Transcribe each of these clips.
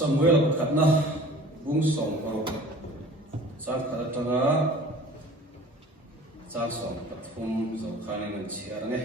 Samuel khatna bung song paro sang khatanga sang song pathum zo khanin chiar nge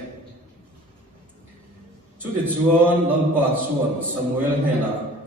chuti chuan lampa chuan Samuel hena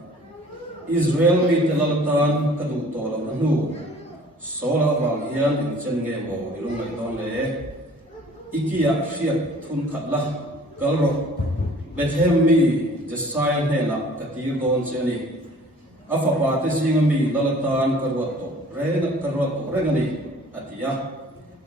Israel mi telaltan kadu tolo anu sola wang hian in chen nge bo ilung mai ton le ikia fiat thun khatla kalro Bethlehem mi Jesiah hena katir don cheni Afapa te singa mi lalatan karwato rengani atia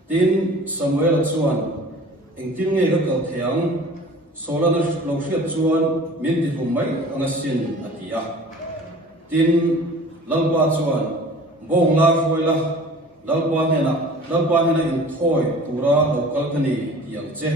tin Samuel chuan engtin nge ka kal thiang solana lokhriat chuan min ti humai angasin atia tin lalpa chuan bong la khoila lalpa hena in thoi tura lokal kani tiang che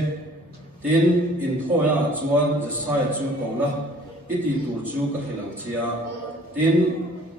tin in thoi na chuan Jesiah chu kola iti tur chu ka hilang chia tin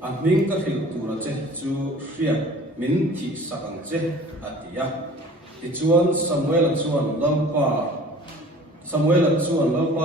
aming ka hil tura che chu hria min thi sakang che atia ti chuan Samuel chuan lampa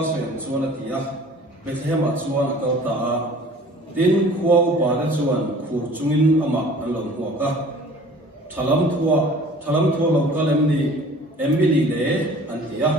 sen chuan atia Bethlehem chuan akauta tin khuwa upa na chuan khur chungin ama anlo huaka thalam thua lokal emili le antia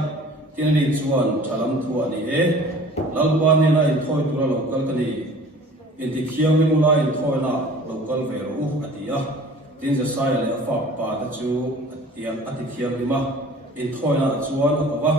tin ni chuan thalam thua ni e lalpa ne na in thoi tura lokal kani in the Kiami Mula in Toina, local Veru, Atia, in the Sile of Papa, the Jew, at the Kiamima, in Toina, Juan Okava,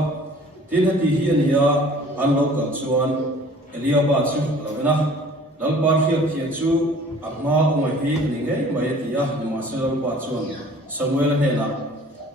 Tin the Hiania, unlocal Juan, Eliaba, Lavena, Lalbar here, Piachu, Akma, my evening, my Etia, the Marcel Bachuan, Samuel Hena,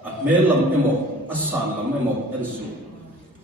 at Melam Emo, a son of Memo, and Su,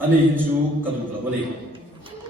Ani Ju Kadula.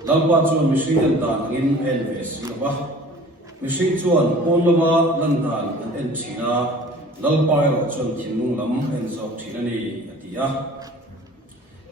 Lalpa chuan mishing dan in NS ba mishing chuan ponlama landan an en thina lalpa ro chuan thinung lam en zok thina ni atia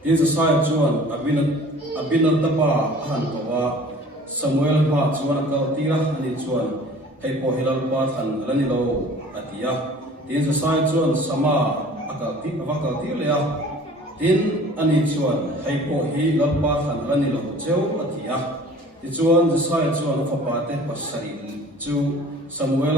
in the side chuan abinat tapa han bawa Samuel ba chuan kal tira ani chuan hei po hilalpa than rani lo atia in the side chuan sama akal ti le tin ani chuan hei po hi lalpa than rani lo cheu atia ti chuan Jesiah chuan fapate pasari chu Samuel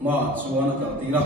ma chuan ka tira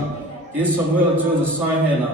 tin Samuel chuan Jesiah hena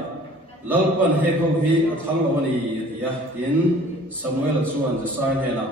lalpan he ko hi athang lo ani atia tin Samuel chuan Jesiah hena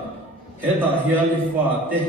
heta hian fa te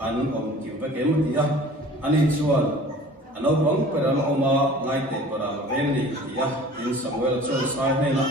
an om kiu ba kem tia ani chuan ano bang peral oma ngai te para vengni atia tin Samuel chuan Jesiah hena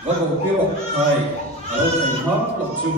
Vago kiro kai alo thai ha lo chu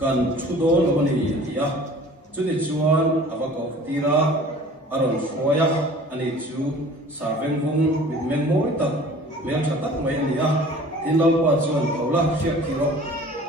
kan thudo lo ni dia chuni chuan abako tira aron foya ani chu sarveng hung meng moi tak mel thatak mai ania tin lo pa chuan kola fiak kiro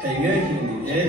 henge ni e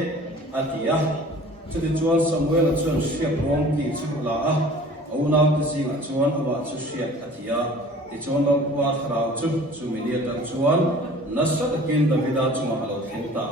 atia chuni chuan Samuel chuan fiak rom ti chu la a auna ti singa chuan awa chu fiak atia ti chuan lo pa thara chu mini ta chuan Nasrat again the Vida to Mahalo Hinta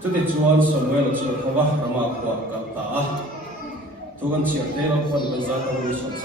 to the Chuan Samuel Chokova Rama Kata to one cheer there for the Bazaka Wishes.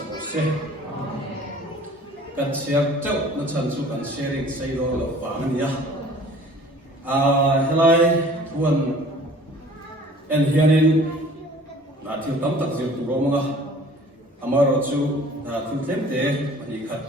Got share to the Chansu and sharing say all of Bamania. Hello to one and hearing not till Tamtak to Roma Amaro to Temte and he cut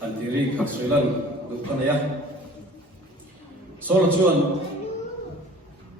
and the ring Katsulan Lupanaya. So chuan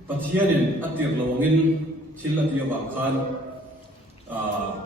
pathianin atir lawangin thil atia ba khan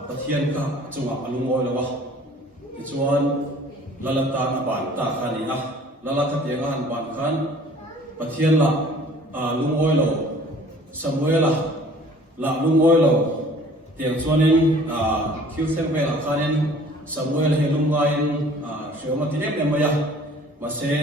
pathian ka chunga alungoi lawa chuan lalata ban ta khani lalata te han ban khan pathian la lungoi lo Samuel la lungoi lo tiang chuanin thil sempe la khanin Samuel helungain shomati emaya mase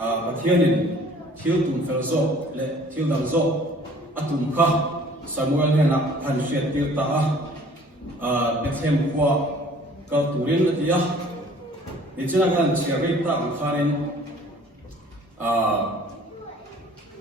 pathianin thil tum felzo le thil dang zo atum kha Samuel hena han shet tir ta Bethlehem kwa kal turin atia ichina kan cheri ta khanin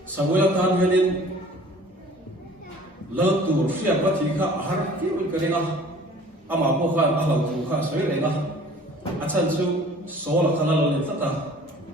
Samuel kan helin lo tur fiat pati kha har ti ul kalinga ama po kha alau tu kha soi lenga achan chu sola khala lo le tata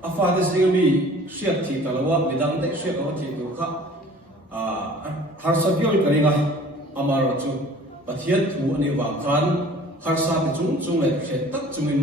afa des digami shiat thi talawa bidang te shiat o thi du kha har sabiol karinga amaro chu pathian thu ani wa khan kharsa ti chung le khe tak chungin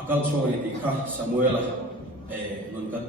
akal chori ti kha Samuel nun kan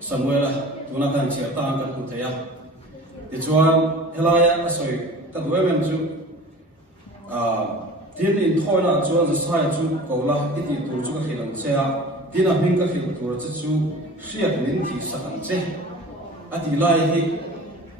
Samuel tuna kan chia ta kan tu thaya ti chuan helaya asoi ka duem chu tin in thoina chuan za sai chu kola iti tur chu ka khilang chea tina hing ka khil tur chu hriat nin thi sa an che ati lai hi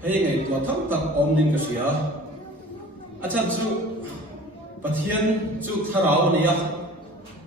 hei ngai tua tham tak om nin ka sia acha chu pathian chu tharau nia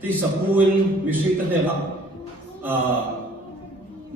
ti sapuin mishri ta hela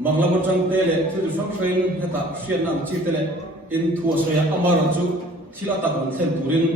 manglam tang tele thu fam train heta hrian nam chi tele in thua soya amara chu thila ta ban thel turin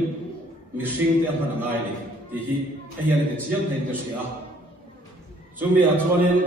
mishing te apana ngai ni ti hi ahian te chiam te ka sia chumi a chuanin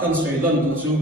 kan soi dan tu chu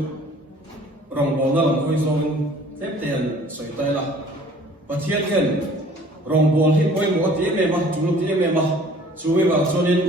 rong bol na lam khoi song tep ten soi tai la pathian ken rong bol hi koi mo ti me ma chu ti me ma chuwe ba chuanin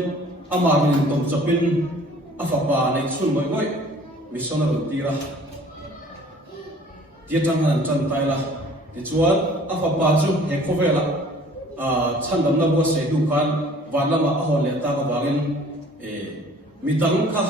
amar min tom chapin afa pa nei chun moi goi misona ru ti ra ti tang han chan tai la ti chuan afa pa chu he khovela chan dam na bo se du khan van lama a hol le ta ba bangin mi dang kha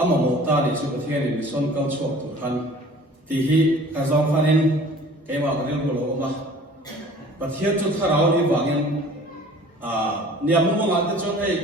ama mo ta ni chu pathian ni son kal chok tu khan ti hi ka zong khanin ke ma ka rel lo ma pathian chu tharau ni bangin niam mo nga te chon ei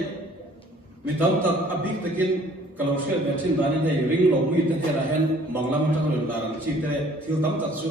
mi dang tak abik takin kalau shel be thin dan nei ring lo mi te ra hen manglam ta lo darang chi te thil tam tak chu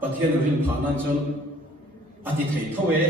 pathian rin phanan chon ati thei thowe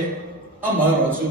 amar ro chu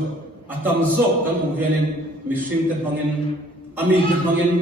atam zok kan mu helin mishing te bangin ami te bangin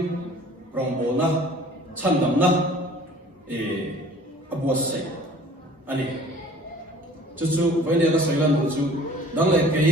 rong bolna chandam na abwas sai ani chu vai le ka soilan chu dang le ke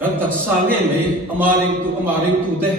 kan tak sa nge mai amaring tu te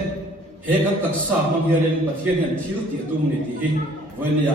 he kan tak sa ma hiarin pathian han thil ti tum ni ti hi vai le ya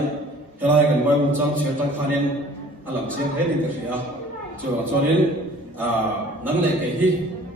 helai kan vai chang che tang khanen alam che he ni ka ria cho nên nang le ke hi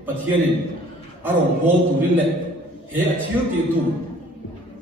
pathian in arong bol tu rin le he a thil ti tu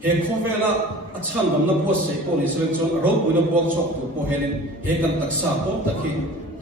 he khovela a chan dam na post se ko ni selen chon ro pu na bol chok tu po helin he kan tak sa po tak hi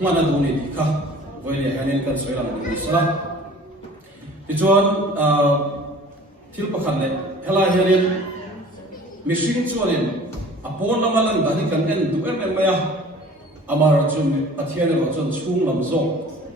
mana du ni di kha voi le hanen kan soila ni sala ti chuan thil pakhan le hela helin mishing chuanin apon lamalan dani kan en du em maya amara chum pathian ro chon chung lam zo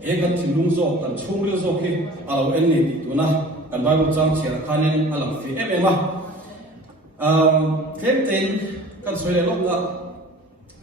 he kan thilung zo kan chung ril zo ki alo en ni tu na kan bai chang chira khanin alam fi em ema ten kan soile lok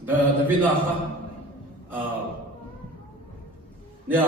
da vida ha nia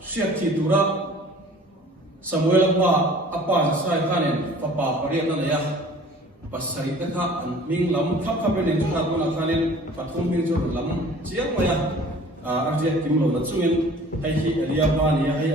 siat thi dura Samuel apa sai khanin papa parian na ya pasari ta kha an ming lam thap thap ne tu na kuna khanin pathum ming chu lam chiang maya arjia kim lo na chungin ai hi ria ba nia hai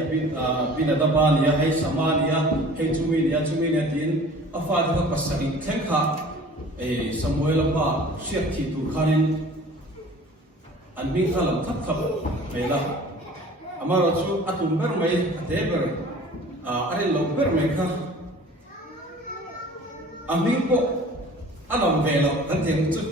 bin da ba nia hai sama nia hai chumi nia tin afa da pasari theng kha Samuel pa siat thi tu khanin an ming kha lam thap thap mela amaro chu atum ber mai ate ber are lo ber mai kha aming po alam velo kan tiang chu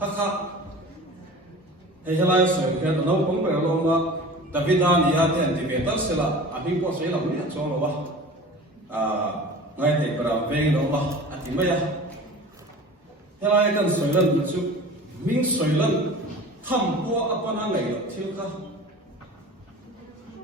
hakha helai so ke no pong ber lo ma davida nia ten ti ve tal sela aming po sei lo ni cho lo ba ngai te para peng lo ba ati maya helai kan soilan chu ming soilan tham po apana ngai lo thil ka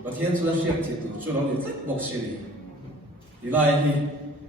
pathian chu la siak ti tu chu lo ni bok si ni dilai hi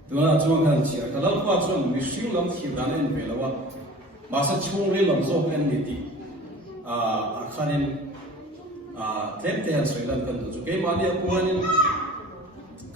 tuna chuang kan chia ka lam pa chuan mi hring lam thiu dan en be lawa ma sa chung re lam zo kan ni ti a khanin tem te han soilan kan chu ke ma dia kuanin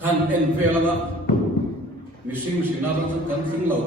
kan en be lawa mi hring na kan hring lo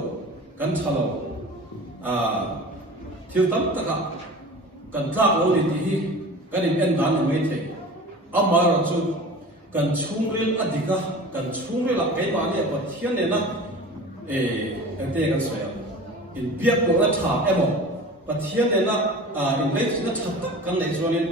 kan thalo thiu tam ta ka kan tlak lo ni ti hi kan en dan mai the amara chu kan chungril adika kan chungril kai ba ni pathian ne na ate kan soya in biak ko na tha emo pathian ne na in lei na tha kan lei zonin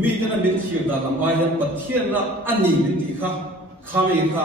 mi na min thiu da lam mai pathian na ani min ti kha khami kha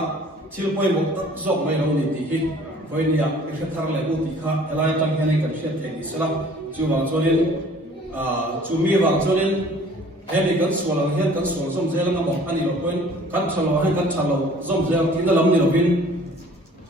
thil poi mo zok mai lo ni ti hi foi ni ya thar le bu ti kha elai tang hani kan shet the islam chu ma zonin chu mi wang chonin hemi kan sual hian kan sual zom zel nga mo ani lo point kan thalo han kan thalo zom zel tin lam ni lovin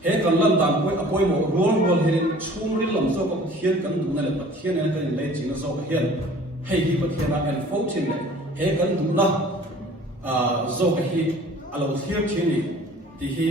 he kan lan dan poi apoi mo rol hian chung ri lam zo ko hian kan du na le pathian ne kan le chin zo hian hei hi pathian na en fo chin le he kan du na zo ka hi alo thiar chin ni ti hi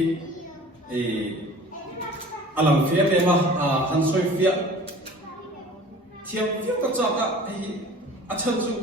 alam fia pe ma han soi fia thiam fia ka cha ka hi achan zu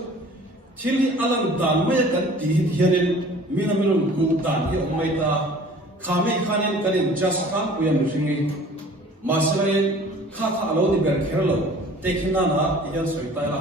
thili alam dan me kan ti hianin mina minun mu dan hi omai ta khame khanin kanin just kan kuyam ringi masrain kha alo ni ber kherlo tekhina na hian soi ta la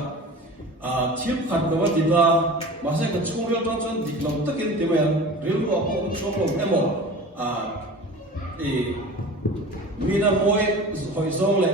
thil khat ko ti da masa ka chungrel ton chon diklo takin te ma ril ko ko choklo emo mina moi hoi song le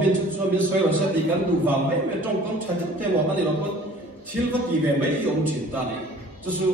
min chu min soi ro sa ti kan du wang mai me trong kon chan te mo ani lo ko thil va ti ve mai yom chin ta ni chu su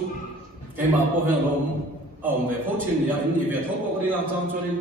kai ma po hen rom me ho chin ya in ni ve tho ko ri la chang chonin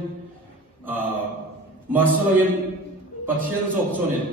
masaloin pathian jok chonin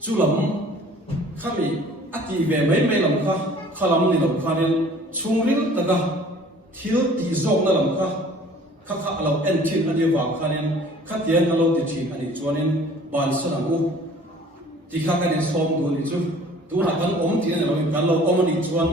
chu lam khami ati ve mai mai lam kha khalam ni lam kha nen chungril taka thil ti jok na lam kha kha alo en thin ani wa khanen khatian alo ti thin ani chuanin ban sanamu ti kha kan som du ni chu tu na kan om ti ne lo kan lo om ni chuan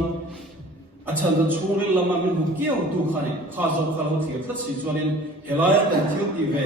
achan da chungril lama min bu kiau tu khani kha zo kha lo thi thlat si chuanin helaya kan thil ti ve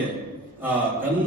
kan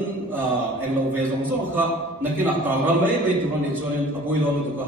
englo ve zong zong kha nakina ta ral mai mai tu ni chuanin apoi lo tu ka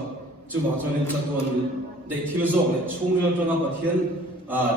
chu ma chuanin chatun dei thil zo le chungril tanga pathian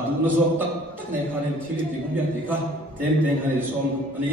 du na zo tak ne khani thili ti gum yak ti kha tem khani som ani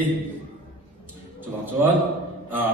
chuan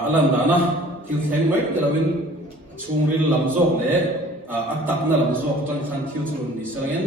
alam dana thil thleng mai te lawin chungril lam zok le atak na lam zok tan khan thil chun ni sangen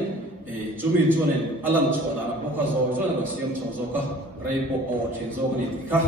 chumi chuanin alam chona bokha zo chuan ko siam chong zo ka rai po o thin zo ni ti kha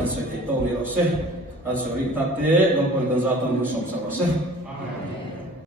an se te to ni ro se an se ri tak te lo pol dan za tan mu som sa se